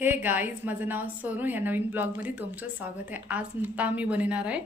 हे गाईज, माझं नाव सोनू. या नवीन ब्लॉगमध्ये तुमचं स्वागत आहे. आज मी बनवणार आहे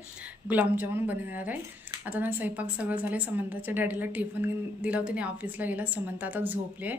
गुलाबजामुन बनवणार आहे. आता ना स्वयंपाक सगळं झालं. समंताच्या डॅडीला टिफिन दिला होता आणि ऑफिसला गेला. समंता आता झोपली आहे.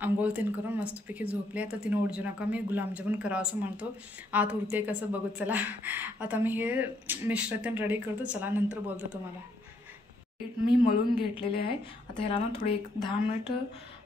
आंघोळ तीन करून मस्तपैकी झोपली. आता तिने ओढजू नका, मी गुलाबजामुन करावं असं म्हणतो. आत उडते कसं बघू. चला आता मी हे मिश्रण रेडी करतो. चला नंतर बोलतो तुम्हाला. मी मळून घेतलेले आहे. आता ह्याला ना थोडे 10 मिनिट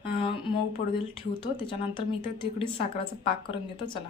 मऊ पडू देईल ठेवतो. त्याच्यानंतर मी तर तिकडे साखराचा पाक करून घेतो. चला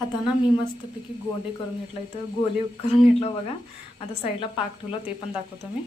आता ना मी मस्तपैकी गोंडे करून घेतला, इथं गोले करून घेतलं बघा. आता साईडला पाक ठेवलं ते पण दाखवतो मी.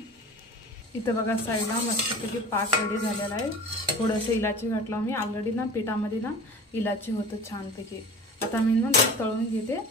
इथं बघा साईडला मस्तपैकी पाक रेडी झालेला आहे. थोडंसं इलाची घातलं मी. ऑलरेडी ना पिठामध्ये ना इलाची होतं छानपैकी. आता मी ना ते तळून घेते.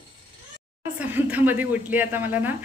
समंतामध्ये उठली. आता मला ना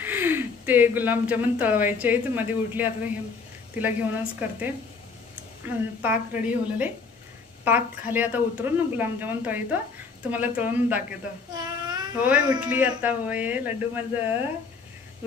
ते गुलाबजामुन तळवायचे आहेत. मध्ये उठली. आता हे तिला घेऊनच करते. पाक रेडी होलेले. पाक खाली आता उतरून गुलाबजामुन तळीतो. तुम्हाला तळून दाखवतो. होय उठली आता. होय लड्डू माझं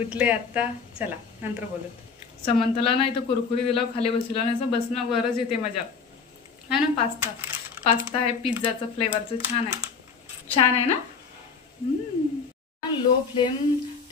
उठले आता. चला नंतर बोलत. समंताला ना इथं कुरकुरी दिलं. खाली बसलं नाही असं बसणं वरच येते मजा आहे ना. पास्ता आहे पिझ्झाचं फ्लेवरचं. छान आहे ना. लो फ्लेम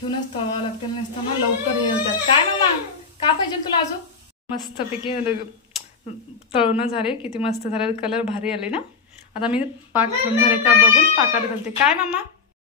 ठेवूनच तळावं लागतं. नसताना लवकर हे होतात. काय मामा का पाहिजे तुला अजून. मस्तपैकी तळून झाले. किती मस्त झाले. कलर भारी आले ना. आता मी पाक ठेवून झाले का बघून पाकात घालते. काय मामा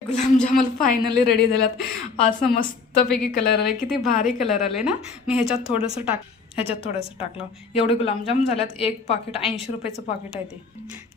गुलाबजामुन फायनली रेडी झाल्यात. असं मस्तपैकी कलर आले. किती भारी कलर आले ना. मी ह्याच्यात थोडंसं टाकलं. एवढे गुलाबजामुन झाल्यात. एक पॉकेट 80 रुपयाचं पॉकेट आहे ते.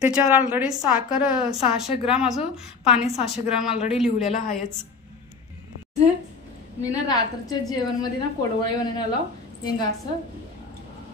त्याच्यावर ऑलरेडी साखर 600 ग्राम, अजून पाणी 600 ग्राम ऑलरेडी लिहिलेलं आहेच. मी ना रात्रीच्या जेवणमध्ये ना कोडवळे बनवलेलं. हेंगा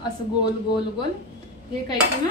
असं गोल गोल गोल. हे काय की ना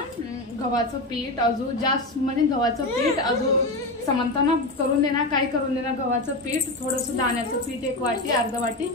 गव्हाचं पीठ, अजून जास्त म्हणजे गव्हाचं पीठ अजून समंताना करून देणार. काय करून देणार. गव्हाचं पीठ, थोडंसं दाण्याचं पीठ 1 वाटी, अर्धा वाटी,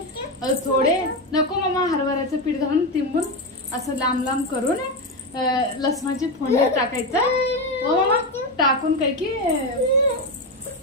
थोडे नको मामा हरभऱ्याचं पीठ घालून तिंबून असं लांब लांब करून लसणाची फोडणी टाकायचं. हो मामा टाकून काय की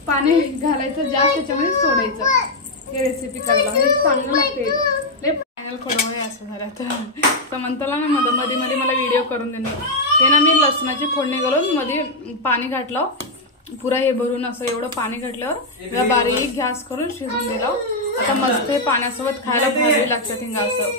पाणी घालायचं जास्त, त्याच्यामध्ये सोडायचं. हे रेसिपी करायला हे चांगलं लागते. फायनल खोडवळे असं झालं. तर समंताला ना मध्ये मला व्हिडिओ करून देणार. हे ना मी लसणाची फोडणी घालून मध्ये पाणी घातलं. पुरा हे भरून असं एवढं पाणी घातल्यावर बारीक गॅस करून शिजून दिलं. आता मस्त हे पाण्यासोबत खायला भारी लागतं. हिंगा असं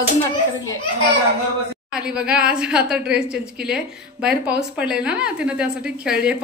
अजून आता करेल आली बघा. आज आता ड्रेस चेंज केली आहे. बाहेर पाऊस पडलेला ना, तिनं त्यासाठी खेळली आहे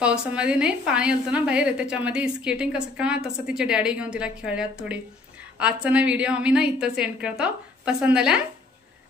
पावसामध्ये नाही पाणी आलं ना बाहेर. त्याच्यामध्ये स्केटिंग कसं का तसं तिचे डॅडी घेऊन तिला खेळल्यात थोडी. आजचा ना व्हिडिओ आम्ही ना इथंच एंड करतो. पसंत आल्या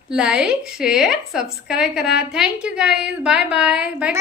लाईक शेअर सबस्क्राईब करा. Thank you guys. Bye bye. Bye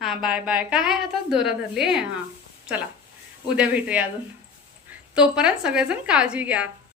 हां बाय बाय. काय हातात दोरा धरली. हां चला उद्या भेटूया अजून. तोपर्यंत सगळेजण काळजी घ्या.